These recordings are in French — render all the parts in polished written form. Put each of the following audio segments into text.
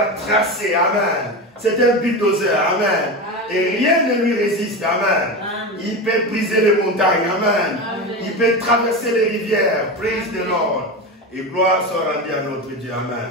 va tracer. Amen. C'est un bulldozer. Amen. Et rien ne lui résiste. Amen. Il peut briser les montagnes. Amen. Il peut traverser les rivières. Praise the Lord. Et gloire soit rendue à notre Dieu. Amen.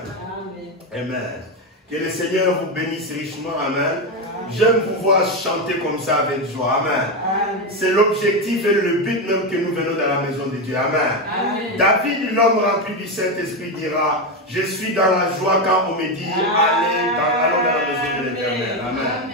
Amen. Que le Seigneur vous bénisse richement. Amen. J'aime vous voir chanter comme ça avec joie. Amen. C'est l'objectif et le but même que nous venons dans la maison de Dieu. Amen. David, l'homme rempli du Saint-Esprit, dira: je suis dans la joie quand on me dit allons dans la maison de l'Éternel. Amen.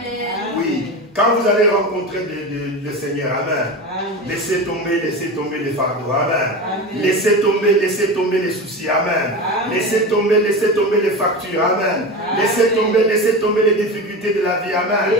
Oui. Quand vous allez rencontrer le Seigneur, amen, laissez tomber les fardeaux, amen. Laissez tomber les soucis, amen. Laissez tomber les factures, amen. Laissez tomber les difficultés de la vie, amen.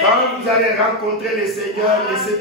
Quand vous allez rencontrer le Seigneur, laissez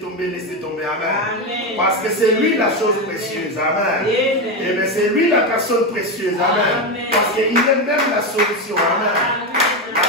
tomber, amen. Parce que c'est lui la chose précieuse, amen. Et bien c'est lui la personne précieuse, amen. Parce qu'il est même la solution, amen. La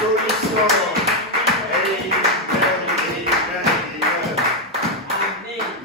solution.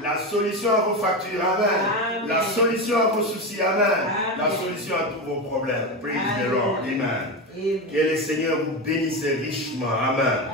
La solution à vos factures, amen. La solution à vos soucis, amen. La solution à tous vos problèmes. Praise the Lord, amen. Que le Seigneur vous bénisse richement, amen.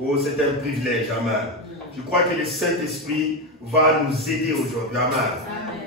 Oh, c'est un privilège, amen. Je crois que le Saint-Esprit va nous aider aujourd'hui, amen.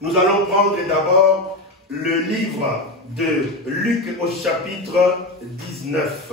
Nous allons prendre d'abord le livre de Luc au chapitre 19.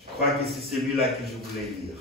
Je crois que c'est celui-là que je voulais lire.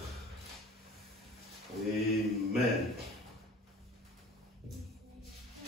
Amen.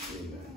Amen.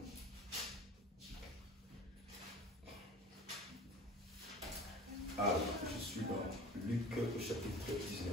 Alors, je suis dans Luc au chapitre 19.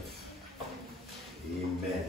Amen.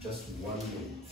Just 1 minute.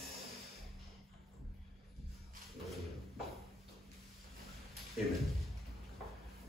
Amen.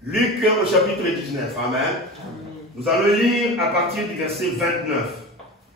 Luc au chapitre 19. Amen. Nous allons lire à partir du verset 29.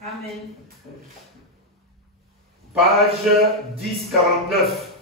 Amen. Page 1049.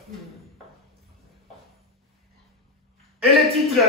Et le titre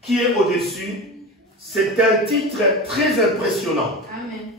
qui est au-dessus, c'est un titre très impressionnant. Amen.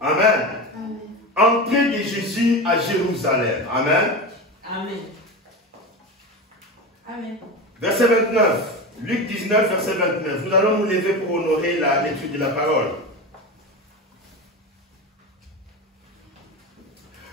Amen. Entrée de Jésus à Jérusalem. Amen. Amen. Amen. Verset 29. Luc 19, verset 29. Nous allons nous lever pour honorer la lecture de la parole.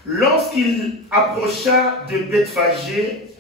Lorsqu'il approcha de Bethphagée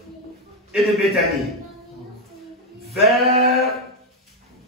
et de Béthanie,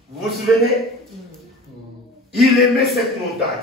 vous vous souvenez? Il aimait cette montagne.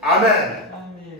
Amen.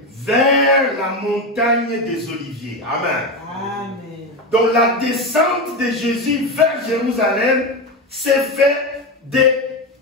Vers la montagne des Oliviers. Amen. Amen. Donc la descente de Jésus vers Jérusalem s'est faite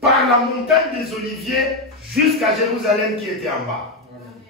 par la montagne des Oliviers jusqu'à Jérusalem qui était en bas.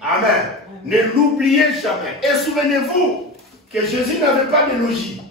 Amen. Ne l'oubliez jamais. Et souvenez-vous que Jésus n'avait pas de logis.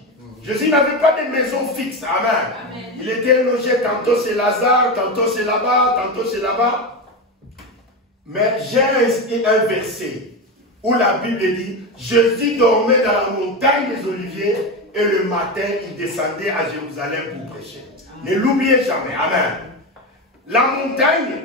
Jésus n'avait pas de maison fixe. Amen. Il était logé, tantôt c'est Lazare, tantôt c'est là-bas, tantôt c'est là-bas. Mais j'ai un verset où la Bible dit: Jésus dormait dans la montagne des Oliviers et le matin il descendait à Jérusalem pour prêcher. Ne l'oubliez jamais. Amen. La montagne,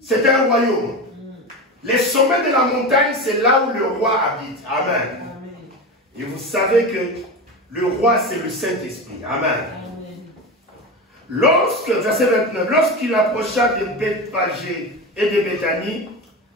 c'est un royaume. Les sommets de la montagne, c'est là où le roi habite. Amen. Et vous savez que le roi, c'est le Saint-Esprit. Amen. Verset 29, lorsqu'il approcha de Bethphagée et de Béthanie,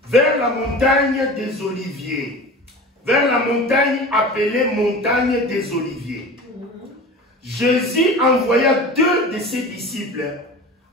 vers la montagne des Oliviers, vers la montagne appelée montagne des Oliviers, Jésus envoya 2 de ses disciples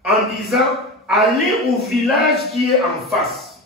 en disant: allez au village qui est en face.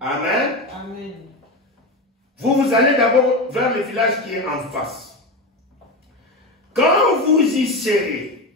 Amen. Amen. Vous allez d'abord vers le village qui est en face. Quand vous y serez,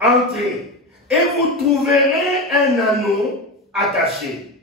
entrez et vous trouverez un anneau attaché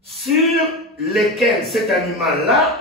sur lequel cet animal-là,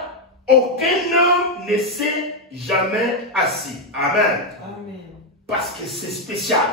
aucun homme ne s'est jamais assis. Amen. Amen. Parce que c'est spécial.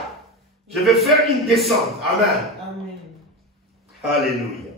Je vais faire une descente. Amen. Amen. Alléluia.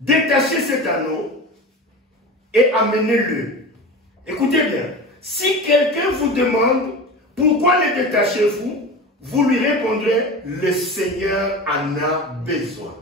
Détachez cet anneau et amenez-le. Écoutez bien. Si quelqu'un vous demande pourquoi le détachez-vous, vous lui répondrez: le Seigneur en a besoin.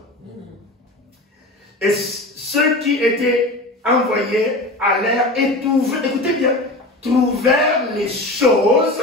Et ceux qui étaient envoyés allèrent et trouvèrent, écoutez bien, trouvèrent les choses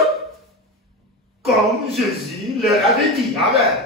comme Jésus leur avait dit. Amen.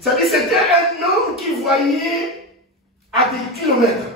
Ça veut dire que c'était un homme qui voyait à des kilomètres.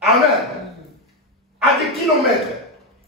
Amen. À des kilomètres.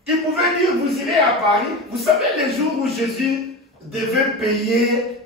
Il pouvait dire, vous irez à Paris. Vous savez les jours où Jésus devait payer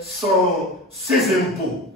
ses impôts.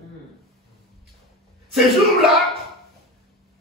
Ces jours-là,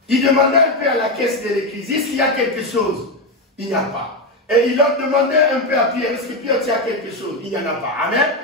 il demandait un peu à la caisse de l'église, est-ce qu'il y a quelque chose? Il n'y a pas. Et il leur demandait un peu à Pierre, est-ce que Pierre, tu as quelque chose? Il n'y en a pas. Amen.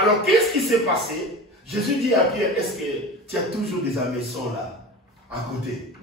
Alors, qu'est-ce qui s'est passé? Jésus dit à Pierre, est-ce que tu as toujours des hameçons là, à côté?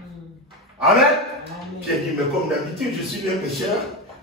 Amen. Pierre dit, mais comme d'habitude, je suis un pécheur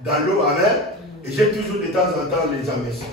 dans l'eau, amen. Et j'ai toujours de temps en temps les hameçons.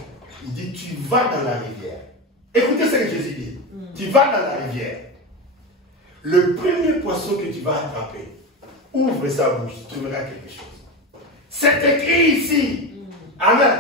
Il dit, tu vas dans la rivière. Écoutez ce que Jésus dit. Tu vas dans la rivière. Le premier poisson que tu vas attraper, ouvre sa bouche, tu verras quelque chose. C'est écrit ici. Amen.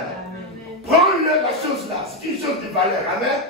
Prends la chose là, c'est une chose de valeur. Amen.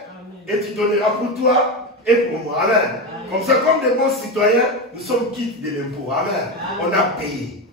Et tu donneras pour toi et pour moi. Amen. Comme ça, comme des bons citoyens, nous sommes quittes de l'impôt. Amen. On a payé.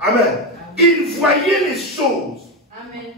Amen. Il voyait les choses. Amen.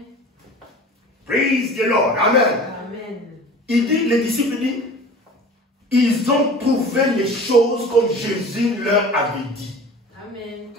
Praise the Lord. Amen. Il dit, les disciples disent, ils ont trouvé les choses comme Jésus leur avait dit. Amen.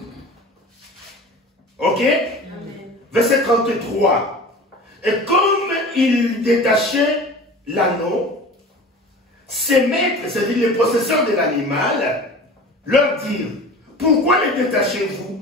Ok? Amen. Verset 33. Et comme ils détachaient l'anneau, ses maîtres, c'est-à-dire les possesseurs de l'animal, leur dirent, pourquoi les détachez-vous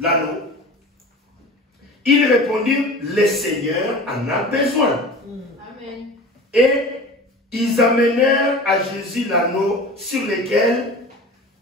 l'anneau? Ils répondirent, le Seigneur en a besoin. Amen. Et ils amenèrent à Jésus l'anneau sur lequel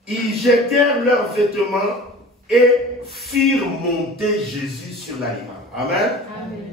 ils jetèrent leurs vêtements et firent monter Jésus sur l'animal. Amen. Amen.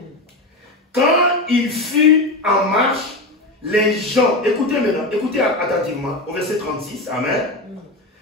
Quand il fut en marche, les gens, écoutez maintenant, écoutez attentivement, au verset 36, amen.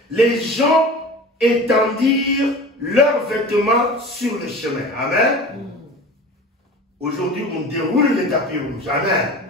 Les gens étendirent leurs vêtements sur le chemin. Amen. Aujourd'hui, on déroule les tapis rouges. Amen.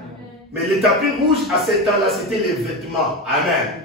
Mais les tapis rouges, à ce temps-là, c'était les vêtements. Amen.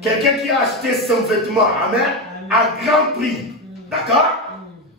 Quelqu'un qui a acheté son vêtement, amen, à grand prix. D'accord?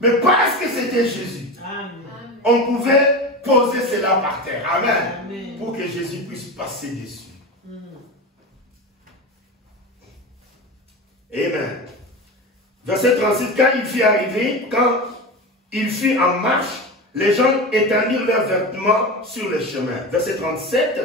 Mais parce que c'était Jésus, on pouvait poser cela par terre. Amen. Pour que Jésus puisse passer dessus. Amen. Verset 36, quand il fut en marche, les gens étendirent leurs vêtements sur le chemin. Verset 37,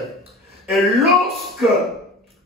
et lorsque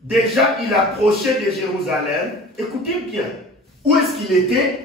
déjà il approchait de Jérusalem, écoutez bien, où est-ce qu'il était?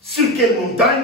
Sur quelle montagne?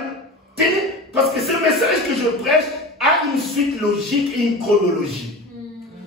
Tenez, parce que ce message que je prêche a une suite logique et une chronologie.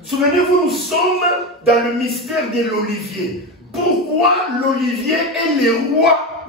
Souvenez-vous, nous sommes dans le mystère de l'olivier. Pourquoi l'olivier est le roi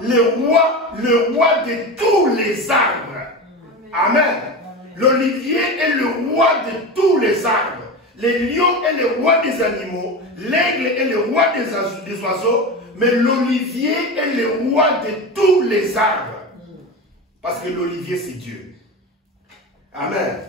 de tous les arbres? Amen. L'olivier est le roi de tous les arbres. Le lion est le roi des animaux. L'aigle est le roi des oiseaux. Mais l'olivier est le roi de tous les arbres. Parce que l'olivier, c'est Dieu. Amen.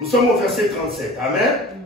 Nous sommes au verset 37. Amen.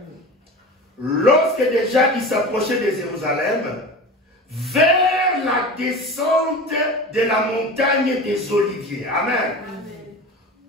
Lorsque déjà il s'approchait de Jérusalem, vers la descente de la montagne des Oliviers. Amen.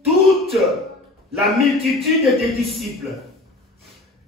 Toute la multitude des disciples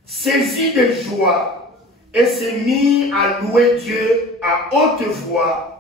saisit de joie et s'est mis à louer Dieu à haute voix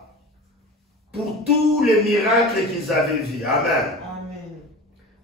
pour tous les miracles qu'ils avaient vus. Amen.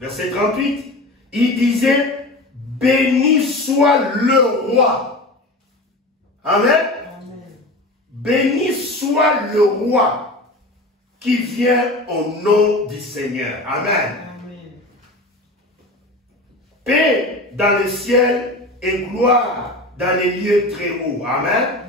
Verset 38, il disait, béni soit le roi. Amen. Béni soit le roi qui vient au nom du Seigneur. Amen. Paix dans le ciel et gloire dans les lieux très hauts. Amen.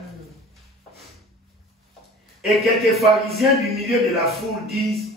Et quelques pharisiens du milieu de la foule disent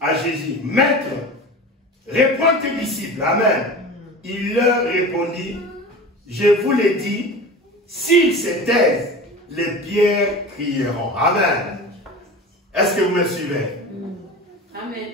à Jésus, Maître, réponds tes disciples. Amen. Il leur répondit, je vous l'ai dit, s'ils se taisent, les pierres crieront. Amen. Est-ce que vous me suivez? Amen.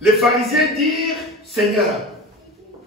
Les pharisiens dirent, Seigneur,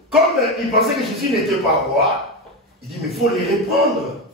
comme ils pensaient que Jésus n'était pas roi, Il dit, mais il faut les répondre.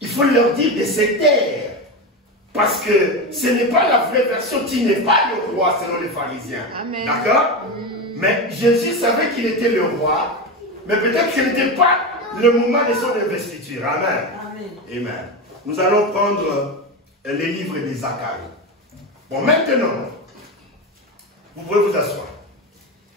Il faut leur dire de se taire. Parce que ce n'est pas la vraie version. Tu n'es pas le roi selon les pharisiens. D'accord? Mais Jésus savait qu'il était le roi. Mais peut-être qu'il n'était pas le moment de son investiture. Amen. Amen. Nous allons prendre les livres de Zacharie. Bon, maintenant, vous pouvez vous asseoir.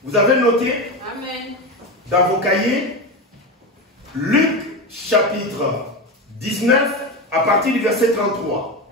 Vous avez noté dans vos cahiers Luc chapitre 19 à partir du verset 33.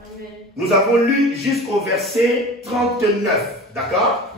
Nous avons lu jusqu'au verset 39. D'accord?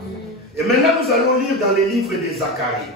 Et maintenant, nous allons lire dans les livres de Zacharie.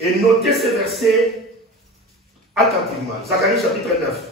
Et notez ces versets attentivement. Zacharie chapitre 9.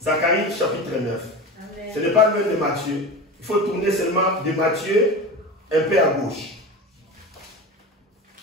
Zacharie chapitre 9. Amen. Ce n'est pas le même de Matthieu. Il faut tourner seulement de Matthieu un peu à gauche.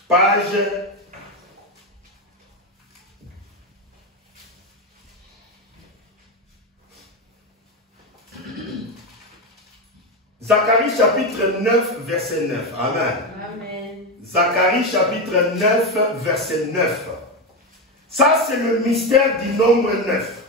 Page 9, verset 9. Amen. Amen. Zacharie chapitre 9, verset 9. Ça, c'est le mystère du nombre 9.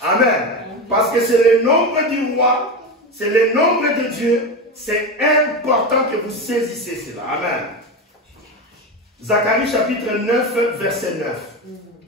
Amen. Parce que c'est le nombre du roi, c'est le nombre de Dieu. C'est important que vous saisissez cela. Amen. Zacharie chapitre 9, verset 9.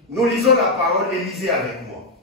Nous lisons la parole et lisez avec moi.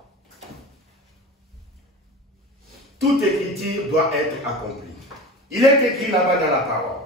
Toute écriture doit être accomplie. Il est écrit là-bas dans la parole.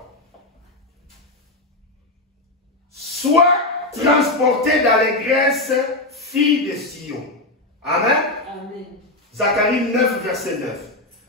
Sois transporté d'allégresse, fille de Sion. Amen. Amen. Zacharie 9, verset 9.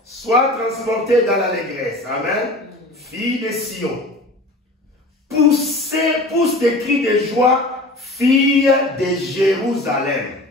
Sois transporté dans l'allégresse. Amen. Fille de Sion. Pousse des cris de joie, fille de Jérusalem.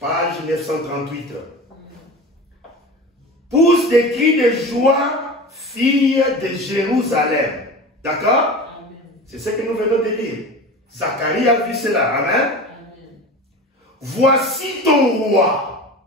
Page 938. Pousse des cris de joie, fille de Jérusalem. D'accord? C'est ce que nous venons de lire. Zacharie a vu cela. Amen. Amen. Voici ton roi.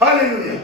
Alléluia.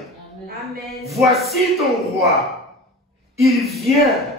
Amen. Voici ton roi. Il vient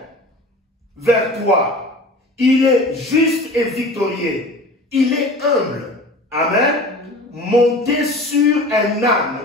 vers toi. Il est juste et victorieux. Il est humble. Amen. Monté sur un âne.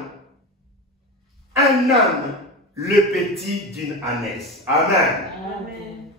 Un âne, le petit d'une ânesse. Amen. Amen.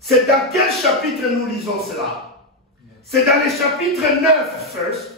C'est dans quel chapitre nous lisons cela? C'est dans le chapitre 9 first.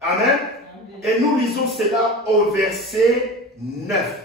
Amen. Amen. Et nous lisons cela au verset 9.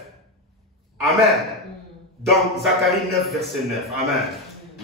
Amen. Donc Zacharie 9, verset 9. Amen.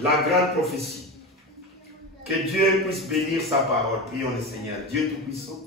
La grande prophétie. Que Dieu puisse bénir sa parole. Prions le Seigneur. Dieu Tout-Puissant.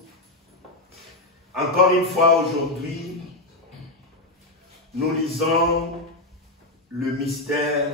Encore une fois aujourd'hui, nous lisons le mystère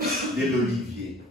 de l'olivier.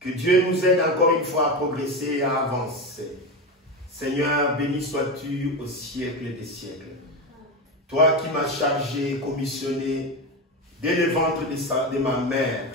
Que Dieu nous aide encore une fois à progresser et à avancer. Seigneur, béni sois-tu au siècle des siècles. Toi qui m'as chargé, commissionné, dès le ventre de ma mère,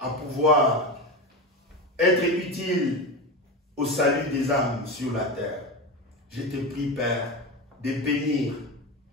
à pouvoir être utile au salut des âmes sur la terre. Je te prie, Père, de bénir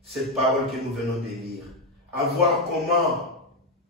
cette parole que nous venons de lire, à voir comment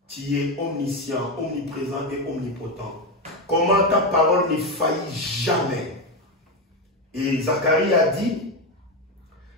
tu es omniscient, omniprésent et omnipotent. Comment ta parole ne faillit jamais. Et Zacharie a dit,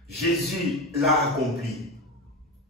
Jésus l'a accompli.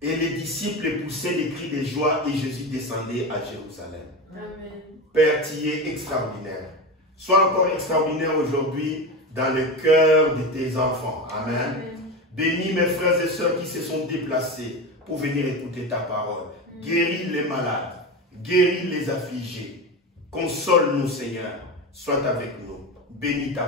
Et les disciples poussaient des cris de joie et Jésus descendait à Jérusalem. Amen. Père, tu es extraordinaire. Sois encore extraordinaire aujourd'hui dans le cœur de tes enfants. Amen. Amen. Bénis mes frères et sœurs qui se sont déplacés pour venir écouter ta parole. Guéris les malades, guéris les affligés. Console-nous, Seigneur. Sois avec nous. Bénis ta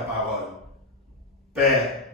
parole. Père,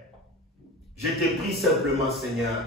je te prie simplement, Seigneur,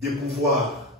de pouvoir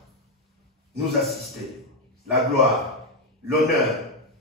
nous assister. La gloire, l'honneur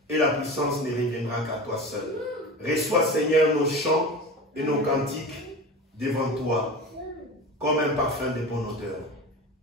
et la puissance ne reviendra qu'à toi seul. Reçois, Seigneur, nos chants et nos cantiques devant toi, comme un parfum de bonne odeur.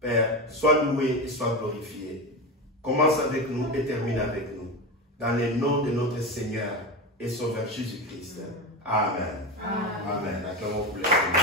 Père, sois loué et sois glorifié. Commence avec nous et termine avec nous. Dans le nom de notre Seigneur et Sauveur Jésus-Christ. Amen. Amen. Acclamons pour le Seigneur.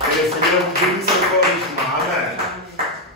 Que le Seigneur vous bénisse encore richement. Amen.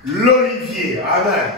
L'olivier. Amen.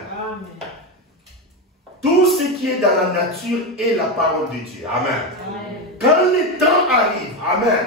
Tout qui est dans la nature est la parole de Dieu. Amen. Amen. Quand le temps arrive, amen,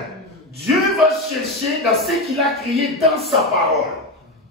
Dieu va chercher dans ce qu'il a créé dans sa parole.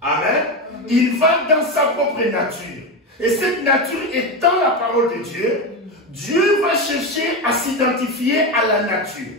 Amen. Il va dans sa propre nature. Et cette nature étant la parole de Dieu, Dieu va chercher à s'identifier à la nature.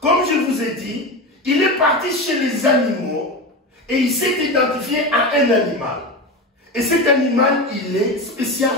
Comme je vous ai dit, il est parti chez les animaux et il s'est identifié à un animal. Et cet animal, il est spécial.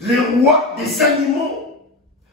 Le roi des animaux,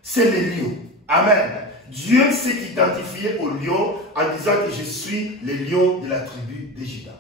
c'est le lion. Amen. Dieu s'est identifié au lion en disant que je suis le lion de la tribu de Juda.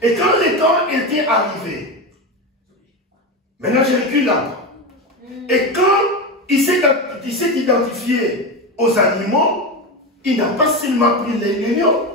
Et quand le temps était arrivé, maintenant je recule là. Et quand il s'est identifié aux animaux, il n'a pas seulement pris les lions.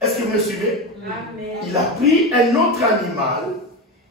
Est-ce que vous me suivez? Amen. Il a pris un autre animal,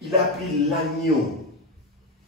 il a pris l'agneau.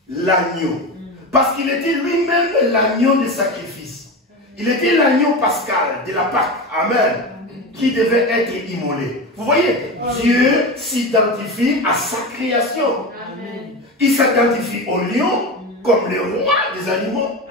L'agneau. Parce qu'il était lui-même l'agneau de sacrifice. Il était l'agneau pascal de la Pâque. Amen. Qui devait être immolé. Vous voyez, Dieu s'identifie à sa création. Amen. Il s'identifie au lion comme le roi des animaux.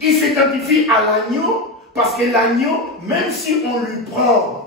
Il s'identifie à l'agneau parce que l'agneau, même si on lui prend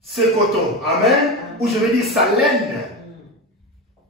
ce coton, amen, ou je veux dire sa laine,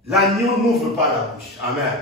l'agneau n'ouvre pas la bouche. Amen.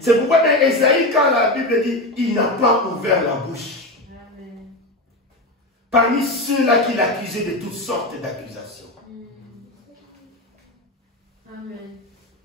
C'est pourquoi dans Ésaïe, quand la Bible dit, il n'a pas ouvert la bouche. Parmi ceux-là qu'il accusait de toutes sortes d'accusations. Amen.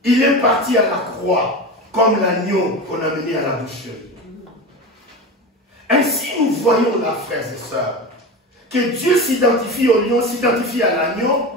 Il est parti à la croix comme l'agneau qu'on a mené à la boucherie. Ainsi nous voyons là, frères et sœurs, que Dieu s'identifie au lion, s'identifie à l'agneau,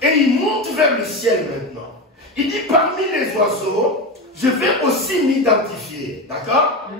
et il monte vers le ciel maintenant. Il dit parmi les oiseaux, je vais aussi m'identifier. D'accord?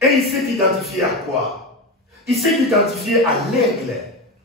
Et il s'est identifié à quoi? Il s'est identifié à l'aigle.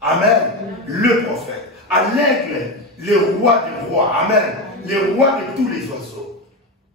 Amen. Le prophète. À l'aigle, le roi des rois. Amen. Le roi de tous les oiseaux.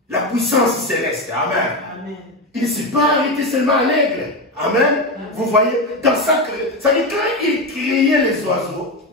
La puissance céleste. Amen. Amen. Il ne s'est pas arrêté seulement à l'aigle. Amen. Vous voyez, dans ça veut dire quand il créait les oiseaux,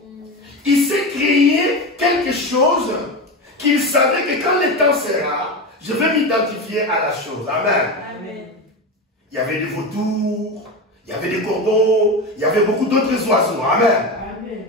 il s'est créé quelque chose qu'il savait que quand le temps sera, je vais m'identifier à la chose. Amen. Amen. Il y avait des vautours, il y avait des corbeaux, il y avait beaucoup d'autres oiseaux. Amen. Amen.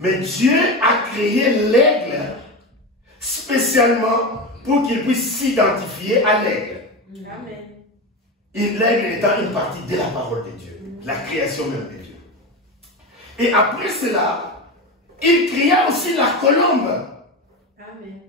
Mais Dieu a créé l'aigle spécialement pour qu'il puisse s'identifier à l'aigle. Amen. Et l'aigle étant une partie de la parole de Dieu, la création même de Dieu. Et après cela, il créa aussi la colombe. Amen.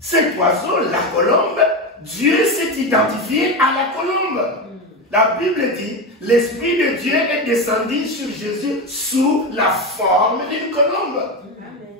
Cet oiseau, la colombe, Dieu s'est identifié à la colombe. La Bible dit, l'Esprit de Dieu est descendu sur Jésus sous la forme d'une colombe. Amen.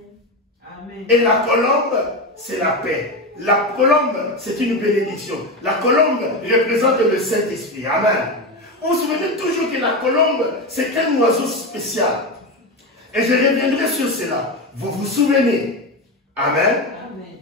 Amen. Et la colombe, c'est la paix. La colombe, c'est une bénédiction. La colombe représente le Saint-Esprit. Amen. Vous vous souvenez toujours que la colombe, c'est un oiseau spécial. Et je reviendrai sur cela. Vous vous souvenez? Amen. Amen.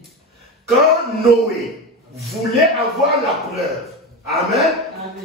Quand Noé voulait avoir la preuve, amen,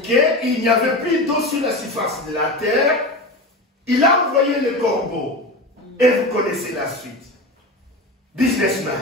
qu'il n'y avait plus d'eau sur la surface de la terre, il a envoyé le corbeau. Et vous connaissez la suite. Businessman.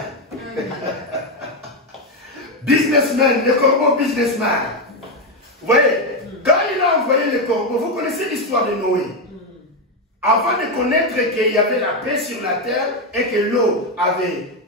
Businessman, le corbeau businessman. Vous voyez, quand il a envoyé le corbeau, vous connaissez l'histoire de Noé. Avant de connaître qu'il y avait la paix sur la terre et que l'eau avait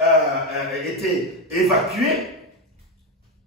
été évacuée,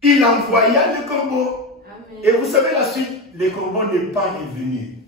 il envoya le corbeau. Amen. Et vous savez la suite, le corbeau n'est pas revenu.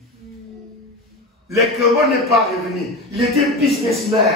Le corbeau n'est pas revenu. Il était businessman.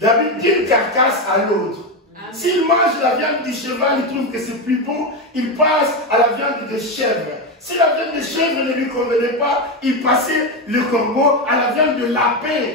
Il avait d'une carcasse à l'autre. S'il mange la viande du cheval, il trouve que c'est plus bon, il passe à la viande de chèvre. Si la viande de chèvre ne lui convenait pas, il passait le corbeau à la viande de lapin.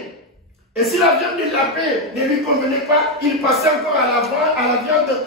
Et si la viande de lapin ne lui convenait pas, il passait encore à la viande.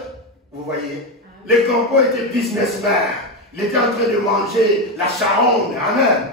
Vous voyez, le corbeau était businessman. Il était en train de manger la charonde. Amen.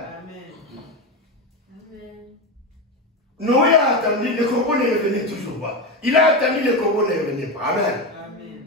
Noé a attendu, le corbeau ne revenait toujours pas. Il a attendu, le corbeau ne revenait pas. Amen. Amen.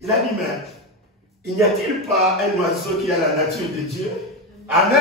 Il a dit, mais il n'y a-t-il pas un oiseau qui a la nature de Dieu? Amen.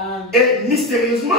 Amen. Et mystérieusement,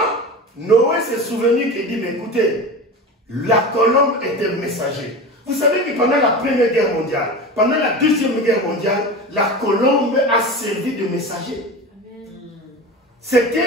Noé s'est souvenu qu'il dit, mais écoutez, la colombe était messager. Vous savez que pendant la Première Guerre mondiale, pendant la Deuxième Guerre mondiale, la colombe a servi de messager. C'était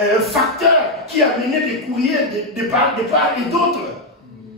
un facteur qui amenait des courriers de part et d'autre.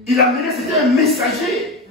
Il amenait, c'était un messager.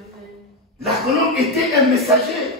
La colombe était un messager.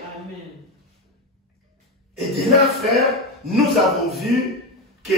Et de là, frère, nous avons vu que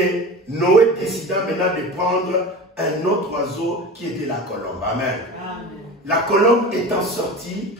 Noé décida maintenant de prendre un autre oiseau qui était la colombe. Amen. Amen. La colombe étant sortie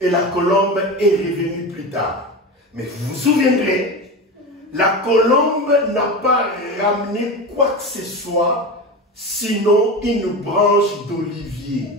et la colombe est revenue plus tard. Mais vous vous souviendrez, la colombe n'a pas ramené quoi que ce soit, sinon une branche d'olivier.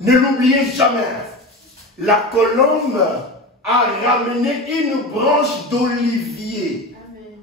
Ne l'oubliez jamais. La colombe a ramené une branche d'olivier.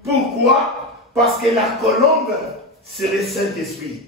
Pourquoi? Parce que la colombe, c'est le Saint-Esprit.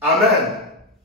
Amen.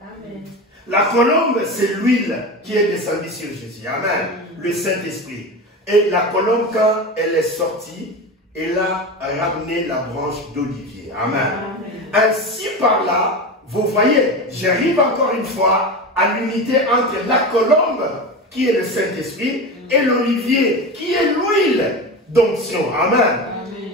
Amen. La colombe, c'est l'huile qui est descendue sur Jésus. Amen. Le Saint-Esprit. Et la colombe, quand elle est sortie, elle a ramené la branche d'olivier. Amen. Amen. Ainsi par là, vous voyez, j'arrive encore une fois à l'unité entre la colombe, qui est le Saint-Esprit, et l'olivier, qui est l'huile d'onction. Amen.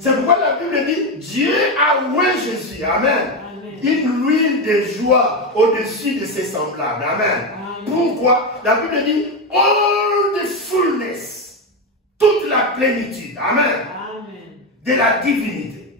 C'est pourquoi la Bible dit, Dieu a oint Jésus. Amen. Une huile de joie au-dessus de ses semblables. Amen. Pourquoi? La Bible dit, all the fullness, toute la plénitude. Amen. De la divinité.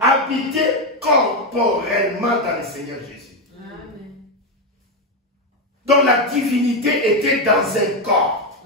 Habiter corporellement dans le Seigneur Jésus. Donc la divinité était dans un corps.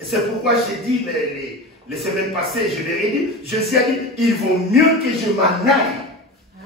Et c'est pourquoi j'ai dit les semaines passées, je l'ai dit, Jésus a dit, il vaut mieux que je m'en aille.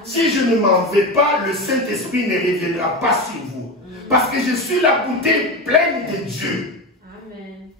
Si je ne m'en vais pas, le Saint-Esprit ne reviendra pas sur vous. Parce que je suis la bouteille pleine de Dieu. Amen.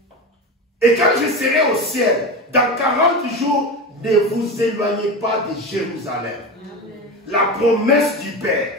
Et quand je serai au ciel, dans 40 jours, ne vous éloignez pas de Jérusalem. Amen. La promesse du Père.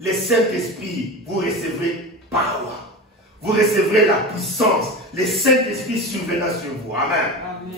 Le Saint-Esprit, vous recevrez power. Vous recevrez la puissance. Le Saint-Esprit survenant sur vous. Amen. Amen.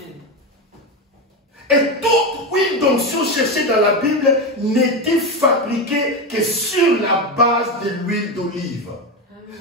Et toute huile d'onction cherchée dans la Bible n'était fabriquée que sur la base de l'huile d'olive.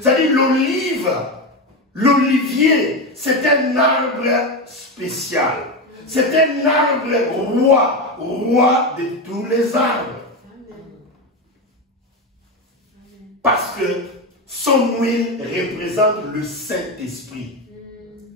C'est-à-dire l'olive, l'olivier, c'est un arbre spécial. C'est un arbre roi de tous les arbres. Parce que son huile représente le Saint-Esprit.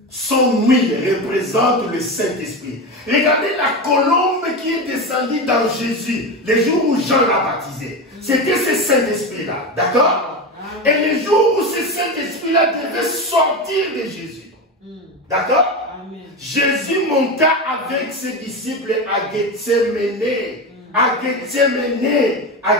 Son huile représente le Saint-Esprit. Regardez la colombe qui est descendue dans Jésus, les jours où Jean l'a baptisé. C'était ce Saint-Esprit-là, d'accord? Et les jours où ce Saint-Esprit-là devait sortir de Jésus, d'accord? Jésus monta avec ses disciples à Gethsémane. À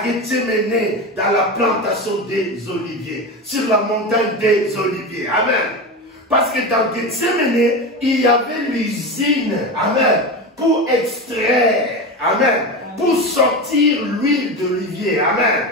Gethsémane, dans la plantation des oliviers, sur la montagne des oliviers. Amen. Parce que dans Gethsémane, il y avait l'usine, amen, pour extraire, amen, pour sortir l'huile d'olivier, amen.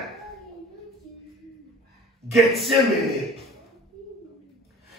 Gethsémane.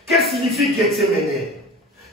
Qu'est-ce que signifie Gethsémane?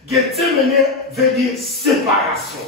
Gethsémane veut dire séparation.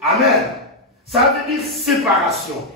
Amen. Ça veut dire séparation.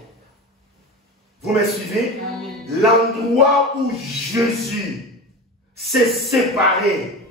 Vous me suivez? L'endroit où Jésus s'est séparé.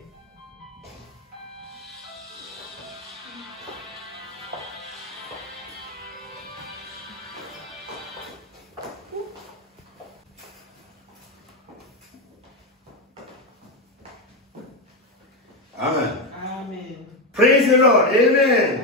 Amen. Amen. Praise the Lord. Amen. Amen.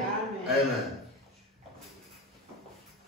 Amen.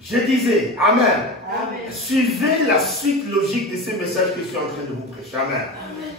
Je disais, amen. Amen. Suivez la suite logique de ces messages que je suis en train de vous prêcher. Amen.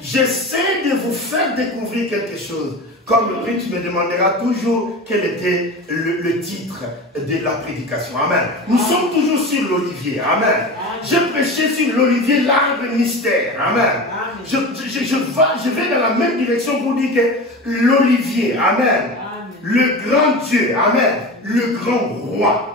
J'essaie de vous faire découvrir quelque chose. Comme tu me demanderas toujours quel était le titre de la prédication. Amen. Nous sommes toujours sur l'olivier. Amen. Je prêchais sur l'olivier, l'arbre mystère. Amen. Je vais dans la même direction pour dire que l'olivier, amen. Le grand Dieu, amen. Le grand roi.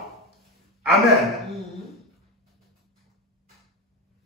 Amen.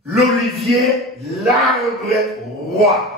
L'olivier, l'arbre roi.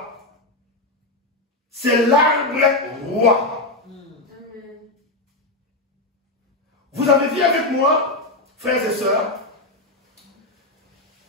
C'est l'arbre roi. Vous avez vu avec moi, frères et sœurs,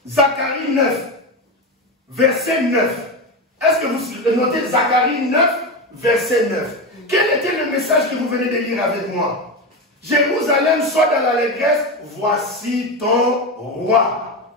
Zacharie 9, verset 9. Est-ce que vous notez Zacharie 9, verset 9? Quel était le message que vous venez de lire avec moi? Jérusalem, sois dans l'allégresse, voici ton roi.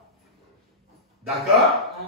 D'accord?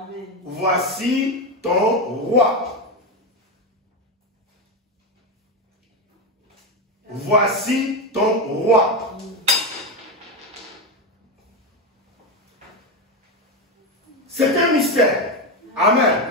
Voici ton roi. Voici ton roi. C'est un mystère. Amen.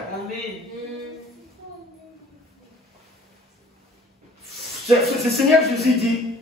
Le Seigneur Jésus dit,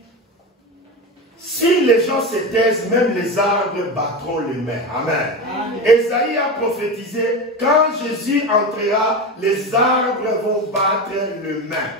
si les gens se taisent, même les arbres battront les mains. Amen. Ésaïe a prophétisé, quand Jésus entrera, les arbres vont battre les mains.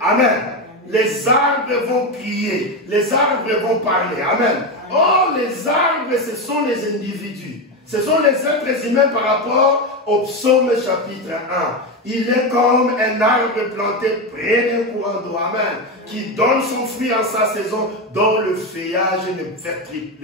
Amen. Les arbres vont crier, les arbres vont parler. Amen. Or, les arbres, ce sont les individus. Ce sont les êtres humains par rapport au psaume chapitre 1. Il est comme un arbre planté près d'un courant d'eau. Amen. Qui donne son fruit en sa saison, dont le feuillage ne flétrit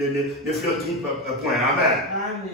point. Amen.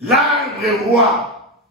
L'arbre roi,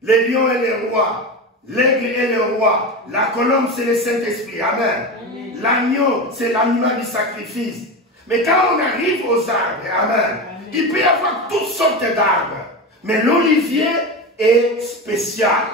les lions et les rois, l'aigle et le roi, la colombe c'est le Saint-Esprit. Amen. L'agneau c'est l'animal du sacrifice. Mais quand on arrive aux arbres, amen, il peut y avoir toutes sortes d'arbres. Mais l'olivier est spécial.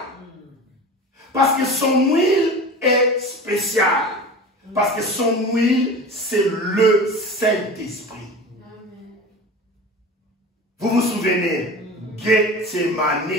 Parce que son huile est spéciale. Parce que son huile, c'est le Saint-Esprit. Vous vous souvenez? Gethsemane,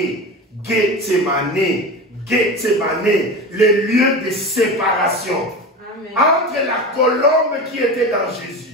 Gethsemane, Gethsemane, le lieu de séparation. Amen. Entre la colombe qui était dans Jésus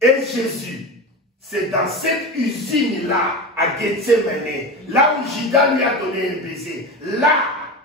et Jésus. C'est dans cette usine-là, à Gethsemane, là où Judas lui a donné un baiser, là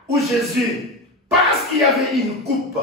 où Jésus, parce qu'il y avait une coupe,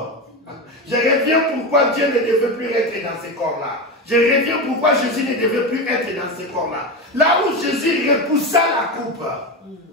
je reviens pourquoi Dieu ne devait plus être dans ces corps-là. Je reviens pourquoi Jésus ne devait plus être dans ces corps-là. Là où Jésus repoussa la coupe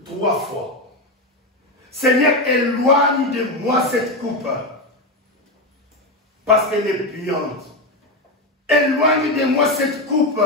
3 fois. Seigneur, éloigne de moi cette coupe, parce qu'elle est puante. Éloigne de moi cette coupe,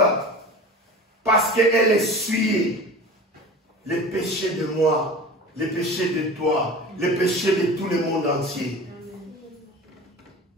parce qu'elle est essuyée. Les péchés de moi, les péchés de toi, les péchés de tout le monde entier.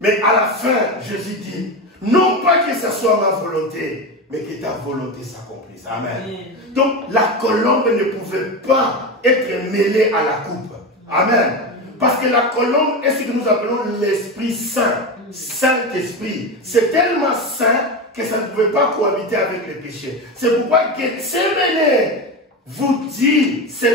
Mais à la fin, Jésus dit, non pas que ce soit ma volonté, mais que ta volonté s'accomplisse. Amen. Donc la colombe ne pouvait pas être mêlée à la coupe. Amen. Parce que la colombe est ce que nous appelons l'Esprit Saint. Saint-Esprit. C'est tellement saint que ça ne pouvait pas cohabiter avec les péchés. C'est pourquoi Gethsemane vous dit, c'est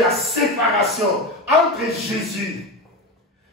la séparation entre Jésus,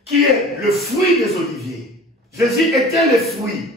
qui est le fruit des oliviers. Jésus était le fruit,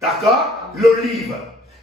d'accord? L'olive.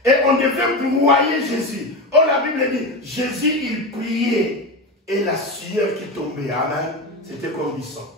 Et on devait broyer Jésus. Oh, la Bible dit, Jésus, il priait, et la sueur qui tombait, amen, c'était comme du sang.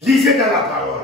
Lisez dans la parole.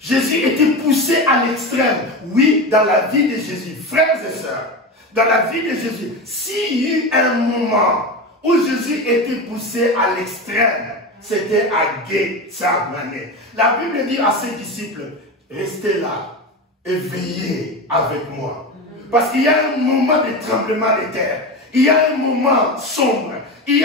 Jésus était poussé à l'extrême. Oui, dans la vie de Jésus, frères et sœurs, dans la vie de Jésus, s'il y eut un moment où Jésus était poussé à l'extrême, c'était à Gethsemane. La Bible dit à ses disciples, restez là et veillez avec moi. Parce qu'il y a un moment de tremblement de terre. Il y a un moment sombre. Il y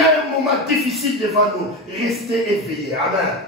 a un moment difficile devant nous. Restez et veillez. Amen.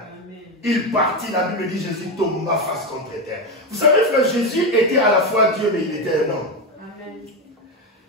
Il partit, la Bible dit, Jésus tomba face contre terre. Vous savez, frère, Jésus était à la fois Dieu, mais il était un homme. Amen.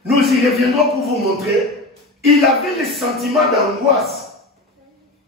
Nous y reviendrons pour vous montrer. Il avait les sentiments d'angoisse.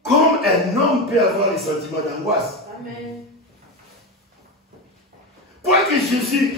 Comme un homme peut avoir les sentiments d'angoisse. Amen. Quoique Jésus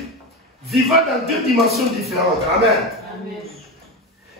vivant dans 2 dimensions différentes. Amen. Amen.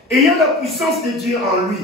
Ayant la puissance de Dieu en lui.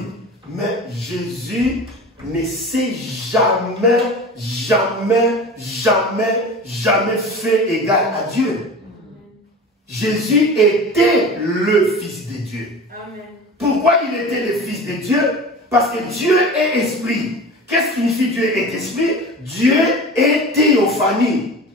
Mais Jésus ne s'est jamais, jamais, jamais, jamais fait égal à Dieu. Jésus était le Fils de Dieu. Amen. Pourquoi il était le Fils de Dieu? Parce que Dieu est esprit. Qu'est-ce que signifie Dieu est esprit? Dieu est théophanie.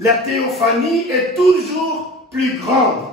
La théophanie est toujours plus grande,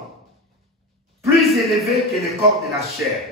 plus élevée que le corps de la chair.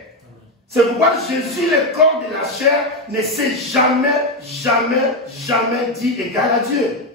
C'est pourquoi Jésus, le corps de la chair, ne s'est jamais, jamais, jamais dit égal à Dieu.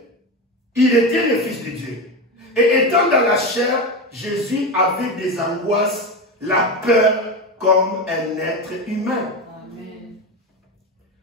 Il était le Fils de Dieu. Et étant dans la chair, Jésus avait des angoisses, la peur comme un être humain. Amen.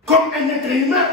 Comme un être humain.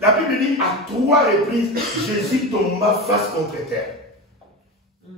La Bible dit à 3 reprises, Jésus tomba face contre terre.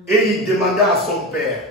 Et il demanda à son Père,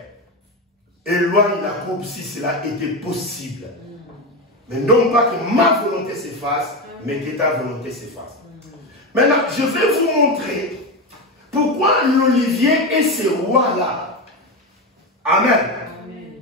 éloigne la coupe si cela était possible. Mais non pas que ma volonté s'efface, mais que ta volonté s'efface. Maintenant, je vais vous montrer pourquoi l'olivier est ce roi-là. Amen. Amen.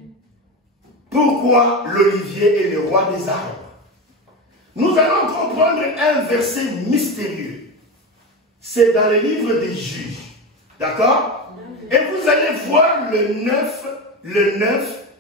Pourquoi l'olivier est le roi des arbres. Nous allons comprendre un verset mystérieux. C'est dans le livre des Juges. D'accord? Et vous allez voir le 9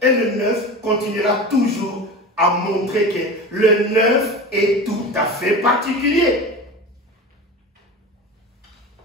et le 9 continuera toujours à montrer que le 9 est tout à fait particulier.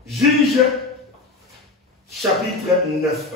Juge, chapitre 9.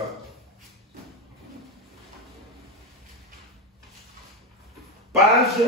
Page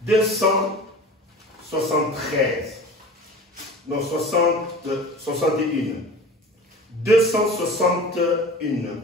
273. Non, 61. 261.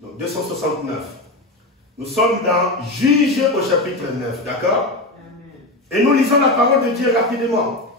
Donc 269. Nous sommes dans Juge au chapitre 9, d'accord? Et nous lisons la parole de Dieu rapidement.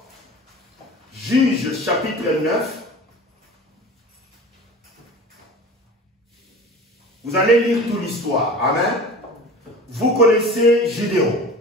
Juge chapitre 9. Vous allez lire toute l'histoire. Amen. Vous connaissez Gédéon.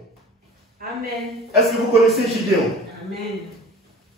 Amen. Est-ce que vous connaissez Gédéon? Amen.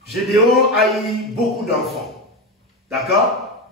Gédéon a eu beaucoup d'enfants. D'accord?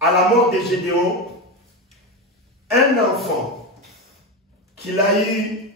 À la mort de Gédéon, un enfant qu'il a eu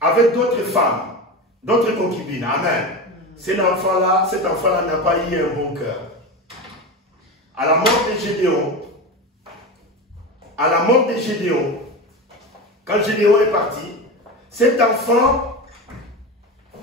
avec d'autres femmes, d'autres concubines. Amen. Cet enfant-là n'a pas eu un bon cœur. À la mort de Gédéon, quand Gédéon est parti, cet enfant,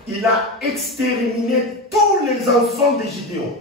il a exterminé tous les enfants de Gédéon.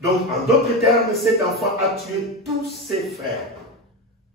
Donc, en d'autres termes, cet enfant a tué tous ses frères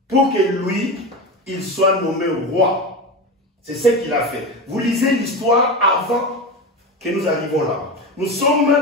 pour que lui, il soit nommé roi. C'est ce qu'il a fait. Vous lisez l'histoire avant que nous arrivons là. Nous sommes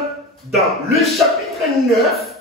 dans le chapitre 9,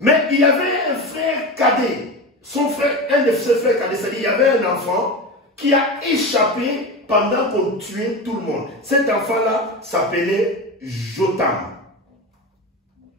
mais il y avait un frère cadet. Son frère, un de ses frères cadets, c'est-à-dire il y avait un enfant qui a échappé pendant qu'on tuait tout le monde. Cet enfant-là s'appelait Jotam.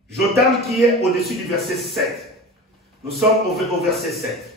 Jotam qui est au-dessus du verset 7. Nous sommes au verset 7.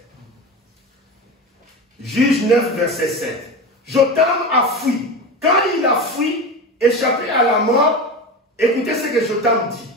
Juge 9, verset 7. Jotam a fui. Quand il a fui, échappé à la mort, écoutez ce que Jotam dit.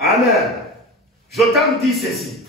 Amen. Jotam dit ceci.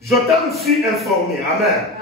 Jotam fut informé, amen,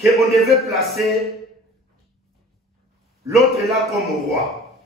qu'on devait placer l'autre là comme roi.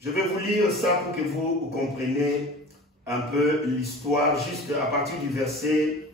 Je vais vous lire ça pour que vous compreniez un peu l'histoire, juste à partir du verset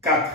4.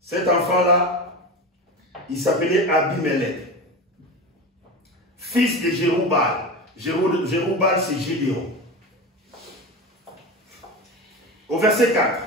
Cet enfant-là, il s'appelait Abimelech, fils de Jéroubal. Jéroubal, c'est Gédéon. Au verset 4.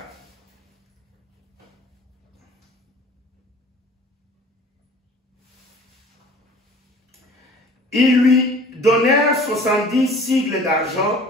Ils lui donnèrent 70 sicles d'argent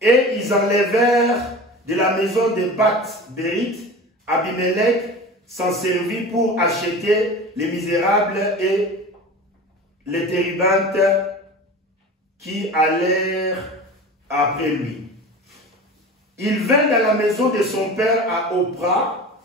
et ils enlevèrent de la maison de Bath-Bérith. Abimelech s'en servit pour acheter les misérables et les térébintes qui allèrent après lui. Il vint dans la maison de son père à Opra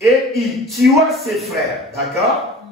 et il tua ses frères. D'accord?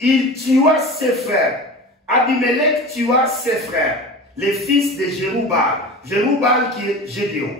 Il tua ses frères. Abimelech tua ses frères, les fils de Jéroubal. Jéroubal qui est Gédéon.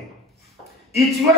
Il tua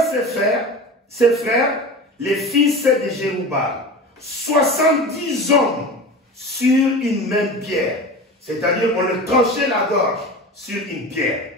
ses frères, les fils de Jéroubal. 70 hommes sur une même pierre. C'est-à-dire qu'on leur tranchait la gorge. sur une pierre.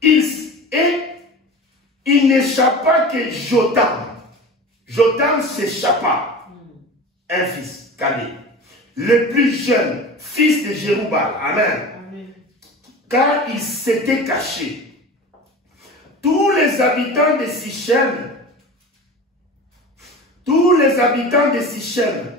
Il n'échappa que Jotam. Jotam s'échappa. Un fils, Caleb. Le plus jeune, fils de Jéroubal. Amen. Amen. Car il s'était caché. Tous les habitants de Sichem, tous les habitants de Sichem,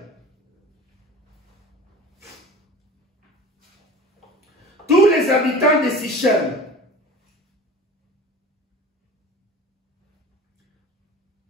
tous les habitants de Sichem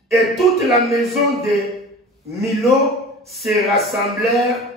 et toute la maison de Milo se rassemblèrent,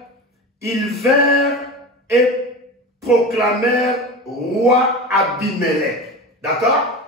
ils vinrent et proclamèrent roi Abimelech. D'accord?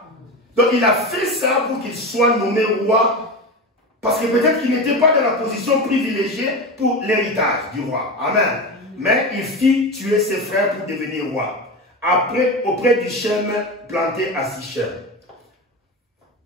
Donc il a fait ça pour qu'il soit nommé roi, parce que peut-être qu'il n'était pas dans la position privilégiée pour l'héritage du roi. Amen. Mais il fit tuer ses frères pour devenir roi. Après, auprès du chêne planté à Sichem.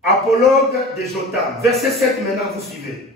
Apologue de Jotam. Verset 7 maintenant, vous suivez.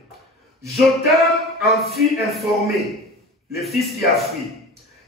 Jotam en fut informé, le fils qui a fui.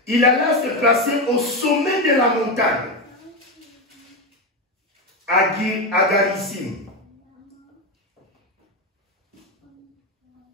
Il alla se placer au sommet de la montagne, à Garissim.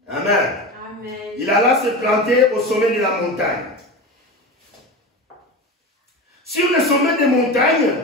Amen. Amen. Il alla se planter au sommet de la montagne. Sur le sommet des montagnes,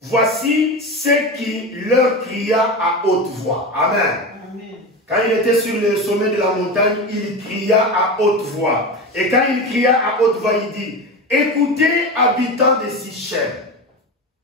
voici ce qui leur cria à haute voix. Amen. Amen. Quand il était sur le sommet de la montagne, il cria à haute voix. Et quand il cria à haute voix, il dit, écoutez, habitants de Sichem.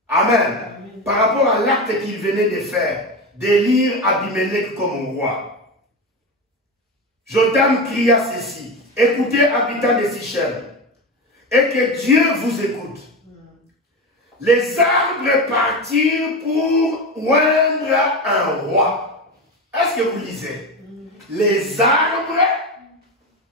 Amen. Par rapport à l'acte qu'il venait de faire, d'élire Abimelech comme roi. Jotam cria ceci, écoutez, habitants de Sichem, et que Dieu vous écoute. Les arbres partirent pour oindre un roi. Est-ce que vous lisez? Les arbres,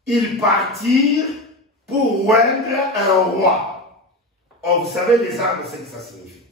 ils partirent pour oindre un roi. Oh, vous savez, les arbres, c'est ce que ça signifie.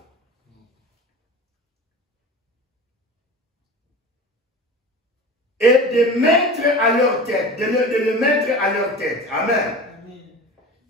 Et de mettre à leur tête, de le mettre à leur tête. Amen. Amen.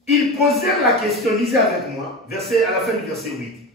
Ils posèrent la question, lisez avec moi, à la fin du verset 8.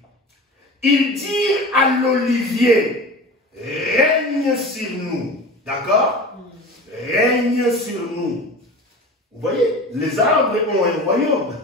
Ils dirent à l'olivier, règne sur nous. D'accord? Règne sur nous. Vous voyez, les arbres ont un royaume.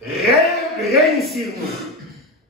Règne sur nous.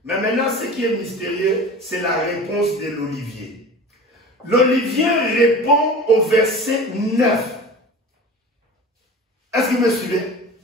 Mais maintenant, ce qui est mystérieux, c'est la réponse de l'olivier. L'olivier répond au verset 9. Est-ce que vous me suivez?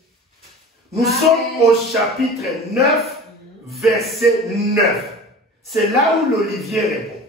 Nous sommes au chapitre 9, verset 9. C'est là où l'olivier répond.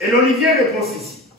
Et l'olivier répond ceci.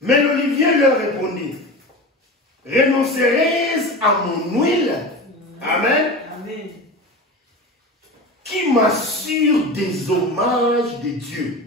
Mais l'olivier leur répondit, renoncerai-je à mon huile? Amen. Amen. Qui m'assure des hommages de Dieu?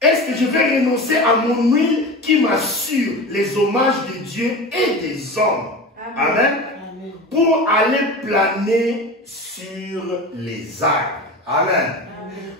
Est-ce que je vais renoncer à mon huile qui m'assure les hommages de Dieu et des hommes? Amen. Amen. Pour aller planer sur les arbres. Amen. Amen.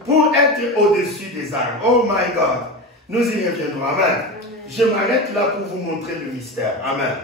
Pour être au-dessus des arbres. Oh my God. Nous y reviendrons. Amen. Amen. Je m'arrête là pour vous montrer le mystère. Amen.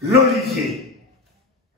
L'olivier.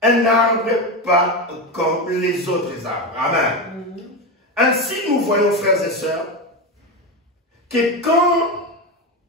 Un arbre pas comme les autres arbres. Amen. Ainsi, nous voyons, frères et sœurs, que quand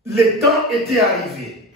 le temps était arrivé,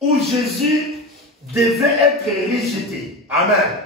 où Jésus devait être rejeté, amen,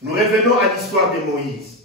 nous revenons à l'histoire de Moïse.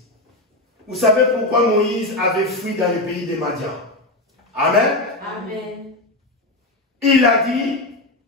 Vous savez pourquoi Moïse avait fui dans le pays des Madian? Amen. Amen. Il a dit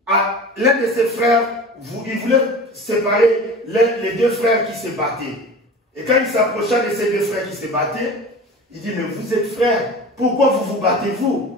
à l'un de ses frères, il voulait séparer les deux frères qui se battaient. Et quand il s'approcha de ces deux frères qui se battaient, il dit, mais vous êtes frères, pourquoi vous vous battez-vous?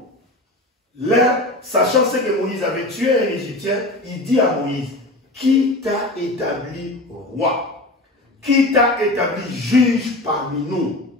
L'un, sachant ce que Moïse avait tué un Égyptien, il dit à Moïse, qui t'a établi roi? Qui t'a établi juge parmi nous?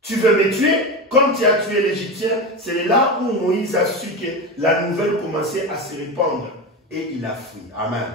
Tu veux me tuer? Comme tu as tué l'Égyptien, c'est là où Moïse a su que la nouvelle commençait à se répandre. Et il a fui. Amen.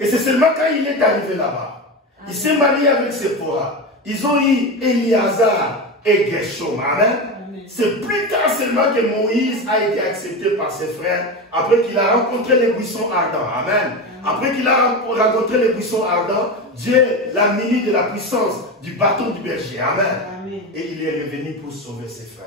Et c'est seulement quand il est arrivé là-bas, il s'est marié avec Séphora. ils ont eu Éléazar et Gershom. Amen. C'est plus tard seulement que Moïse a été accepté par ses frères, après qu'il a rencontré les buissons ardents. Amen. Après qu'il a rencontré les buissons ardents, Dieu l'a muni de la puissance du bâton du berger. Amen. Et il est revenu pour sauver ses frères.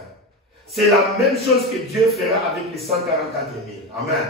C'est la même chose que Dieu fera avec les 144 000. Amen.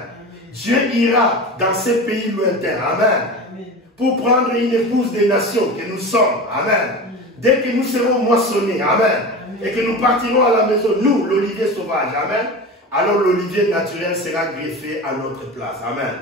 Dieu ira dans ces pays lointains. Amen. Pour prendre une épouse des nations que nous sommes. Amen. Dès que nous serons moissonnés. Amen. Et que nous partirons à la maison, nous, l'olivier sauvage. Amen. Alors l'olivier naturel sera greffé à notre place. Amen.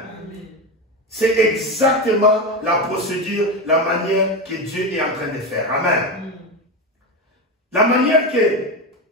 C'est exactement la procédure, la manière que Dieu est en train de faire. Amen. La manière que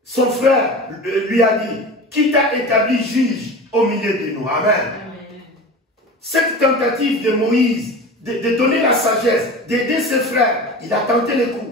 son frère lui a dit, qui t'a établi juge au milieu de nous. Amen. Cette tentative de Moïse, de donner la sagesse, d'aider ses frères, il a tenté le coup.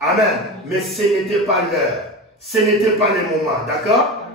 Amen. Mais ce n'était pas l'heure. Ce n'était pas le moment. D'accord?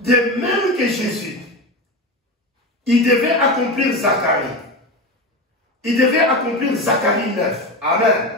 De même que Jésus, il devait accomplir Zacharie. Il devait accomplir Zacharie 9. Amen.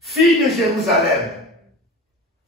Fille de Jérusalem,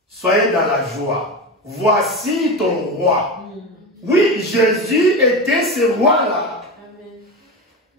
soyez dans la joie. Voici ton roi. Oui, Jésus était ce roi-là.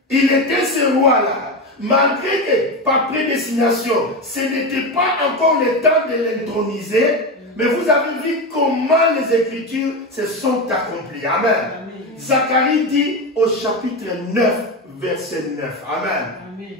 Il était ce roi-là. Malgré que, par prédestination, ce n'était pas encore le temps de l'introniser, mais vous avez vu comment les Écritures se sont accomplies. Amen. Zacharie dit au chapitre 9, verset 9. Amen.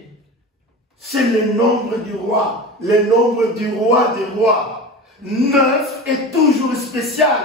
C'est le nombre du roi. Le nombre du roi des rois. 9 est toujours spécial.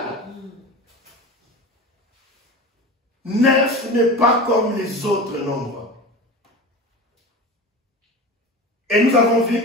9 n'est pas comme les autres nombres. Et nous avons vu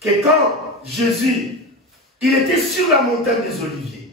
que quand Jésus, il était sur la montagne des Oliviers.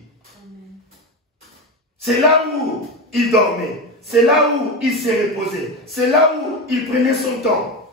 C'est là où il dormait. C'est là où il s'est reposé. C'est là où il prenait son temps.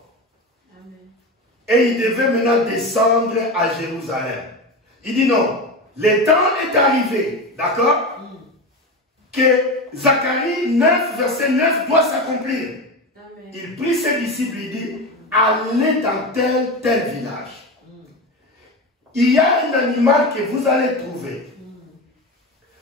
Et il devait maintenant descendre à Jérusalem. Il dit non, le temps est arrivé, d'accord? Que Zacharie 9, verset 9 doit s'accomplir. Il prit ses disciples, il dit, allez dans tel village. Il y a un animal que vous allez trouver.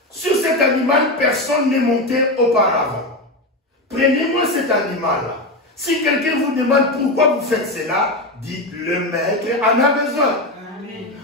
Sur cet animal, personne n'est monté auparavant. Prenez-moi cet animal-là. Si quelqu'un vous demande pourquoi vous faites cela, dites le maître en a besoin.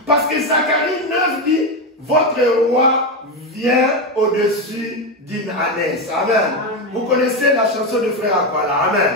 Parce que Zacharie 9 dit, votre roi vient au-dessus d'une ânesse. Amen. Vous connaissez la chanson de Frère Aquala. Amen.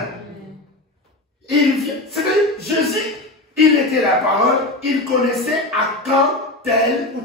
Il vient. C'est vrai, Jésus, il était la parole, il connaissait à quand telle ou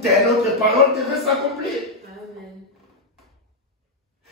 telle autre parole devait s'accomplir.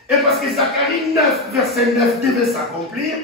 Et parce que Zacharie 9, verset 9 devait s'accomplir,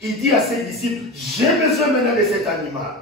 il dit à ses disciples, j'ai besoin maintenant de cet animal.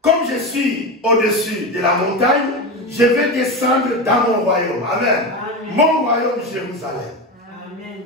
Comme je suis au-dessus de la montagne, je vais descendre dans mon royaume. Amen. Mon royaume Jérusalem.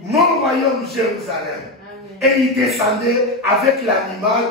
Mon royaume Jérusalem. Et il descendait avec l'animal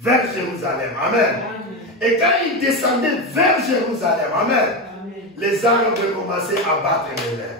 vers Jérusalem. Amen. Et quand il descendait vers Jérusalem, amen, les arbres commençaient à battre les mains.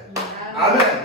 Amen.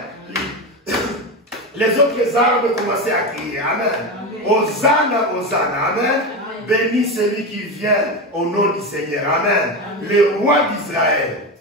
Les autres arbres commençaient à crier. Amen. Hosanna, Hosanna. Amen. Béni celui qui vient au nom du Seigneur. Amen. Le roi d'Israël.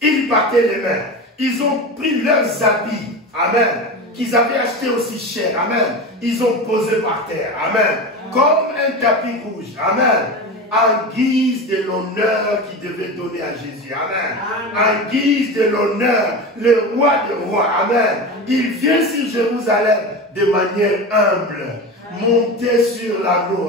Ils battaient les mains. Ils ont pris leurs habits. Amen. Qu'ils avaient acheté aussi cher. Amen. Ils ont posé par terre. Amen. Comme un tapis rouge. Amen. En guise de l'honneur qu'il devait donner à Jésus. Amen. En guise de l'honneur, le roi des rois. Amen. Il vient sur Jérusalem de manière humble. Monter sur l'agneau.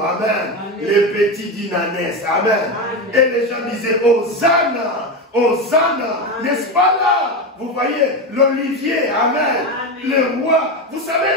Amen. Les petits d'Inanès. Amen. Et les gens disaient Hosanna. Hosanna. N'est-ce pas là? Vous voyez l'olivier. Amen. Le roi. Vous savez,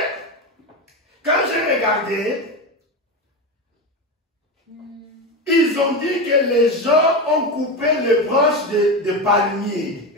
quand j'ai regardé, ils ont dit que les gens ont coupé les branches de palmier.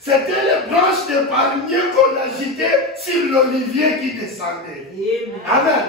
C'était les branches de palmier qu'on agitait sur l'olivier qui descendait. Amen.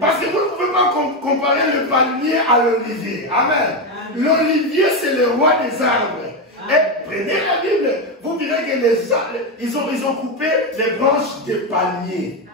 Parce que vous ne pouvez pas comparer le palmier à l'olivier. Amen. L'olivier, c'est le roi des arbres. Et prenez la Bible, vous verrez que les arbres, ils ont coupé les branches de palmier.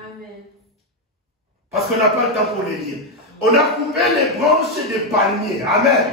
Parce qu'on n'a pas le temps pour les lire. On a coupé les branches des palmiers. Amen.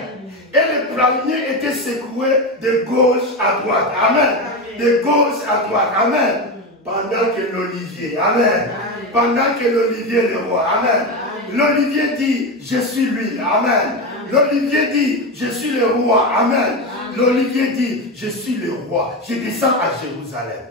Et les palmiers étaient secoués de gauche à droite. Amen. De gauche à droite. Amen. Pendant que l'olivier. Amen. Pendant que l'olivier est le roi. Amen. L'olivier dit, je suis lui. Amen. L'olivier dit, je suis le roi. Amen. L'olivier dit, je suis le roi. Je descends à Jérusalem.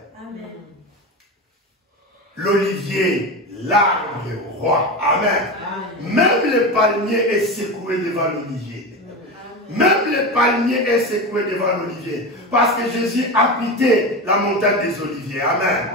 L'olivier, l'arbre roi. Amen. Même le palmier est secoué devant l'olivier. Même le palmier est secoué devant l'olivier. Parce que Jésus habitait la montagne des oliviers. Amen.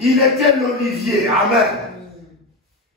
Il était l'olivier. Amen.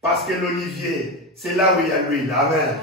Parce que l'olivier, c'est là où il y a l'huile. Amen.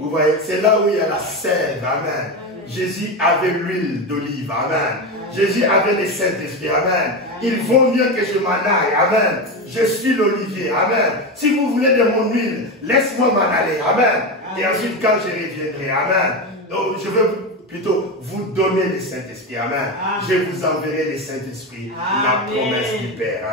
Vous voyez, c'est là où il y a la sève. Amen. Jésus avait l'huile d'olive. Amen. Jésus avait le Saint-Esprit. Amen. Il vaut mieux que je m'en aille. Amen. Je suis l'olivier. Amen. Si vous voulez de mon huile, laisse-moi m'en aller. Amen. Et ensuite, quand je reviendrai. Amen. Donc, je veux plutôt vous donner le Saint-Esprit. Amen. Je vous enverrai le Saint-Esprit. La promesse du Père.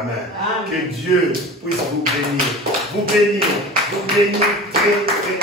Amen. Que Dieu puisse vous bénir. Vous bénir. Vous bénir très, très,